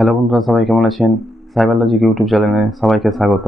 হ্যালো বন্ধুরা, সবাই কেমন আছেন? সাইবারলজিক ইউটিউব চ্যানেলে সবাইকে স্বাগত।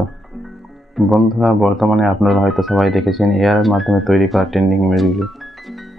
বন্ধুরা, বর্তমানে আপনারা হয়তো সবাই দেখেছেন এআইয়ের মাধ্যমে তৈরি করা ট্রেন্ডিং ইমেজগুলি।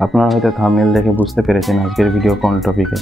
আপনারা হয়তো থাম্বনেল দেখে বুঝতে পেরেছেন আজকের ভিডিও কোন টপিকে।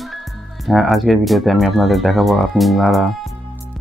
হ্যাঁ, আজকের ভিডিওতে আমি আপনাদের দেখাবো আপনারা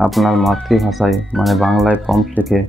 আপনার মাতৃভাষায় মানে বাংলায় প্রম্পট লিখে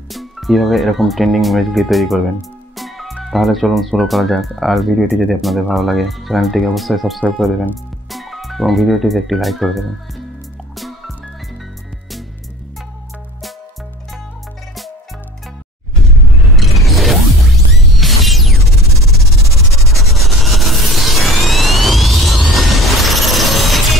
কীভাবে এরকম ট্রেন্ডিং ইমেজগুলি তৈরি করবেন। তাহলে চলুন শুরু করা যাক। আর ভিডিওটি যদি আপনাদের ভালো লাগে চ্যানেলটিকে অবশ্যই সাবস্ক্রাইব করে দেবেন এবং ভিডিওটিতে একটি লাইক করে দেবেন।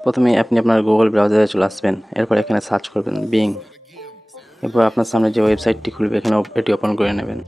প্রথমে আপনি আপনার গুগল ব্রাউজারে চলে আসবেন। এরপর এখানে সার্চ করবেন বিং। এরপর আপনার সামনে যে ওয়েবসাইটটি খুলবে এখানে এটি ওপেন করে নেবেন।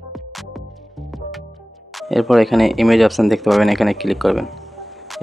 এরপর এখানে ইমেজ অপশান দেখতে পাবেন, এখানে ক্লিক করবেন।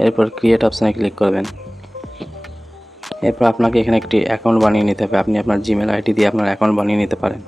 এরপর ক্রিয়েট অপশানে ক্লিক করবেন। এরপর আপনাকে এখানে একটি অ্যাকাউন্ট বানিয়ে নিতে হবে। আপনি আপনার জিমেল আইডি দিয়ে আপনার অ্যাকাউন্ট বানিয়ে নিতে পারেন।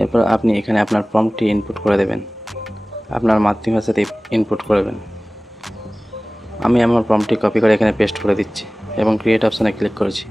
এরপর আপনি এখানে আপনার প্রম্পটটি ইনপুট করে দেবেন, আপনার মাতৃভাষাতে ইনপুট করবেন। আমি আমার প্রম্পটটি কপি করে এখানে পেস্ট করে দিচ্ছি এবং ক্রিয়েট অপশানে ক্লিক করেছি।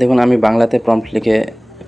দেখুন, আমি বাংলাতে প্রম্পট লিখে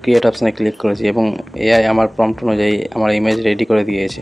ক্রিয়েট অপশানে ক্লিক করেছি এবং এআই আমার প্রম্পট অনুযায়ী আমার ইমেজ রেডি করে দিয়েছে।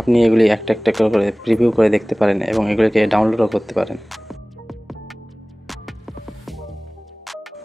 আপনি এগুলি একটা একটা করে প্রিভিউ করে দেখতে পারেন এবং এগুলিকে ডাউনলোডও করতে পারেন।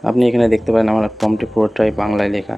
আপনি এখানে দেখতে পারেন আমার প্রম্পটটি পুরোটাই বাংলায় লেখা।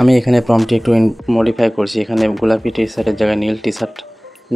আমি এখানে প্রম্পটটি একটু মডিফাই করছি। এখানে গোলাপি টি শার্টের জায়গায় নীল টি শার্ট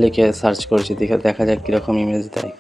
লিখে সার্চ করছি, দেখা যাক কীরকম ইমেজ দেয়।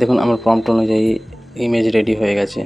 দেখুন, আমার প্রম্পট অনুযায়ী ইমেজ রেডি হয়ে গেছে।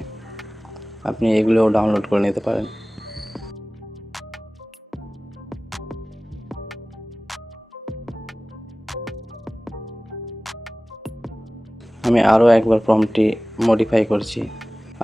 আপনি এগুলোও ডাউনলোড করে নিতে পারেন। আমি আরও একবার প্রম্পটটি মডিফাই করছি।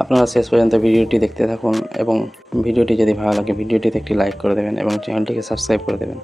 আপনারা শেষ পর্যন্ত ভিডিওটি দেখতে থাকুন এবং ভিডিওটি যদি ভালো লাগে ভিডিওটিতে একটি লাইক করে দেবেন এবং চ্যানেলটিকে সাবস্ক্রাইব করে দেবেন।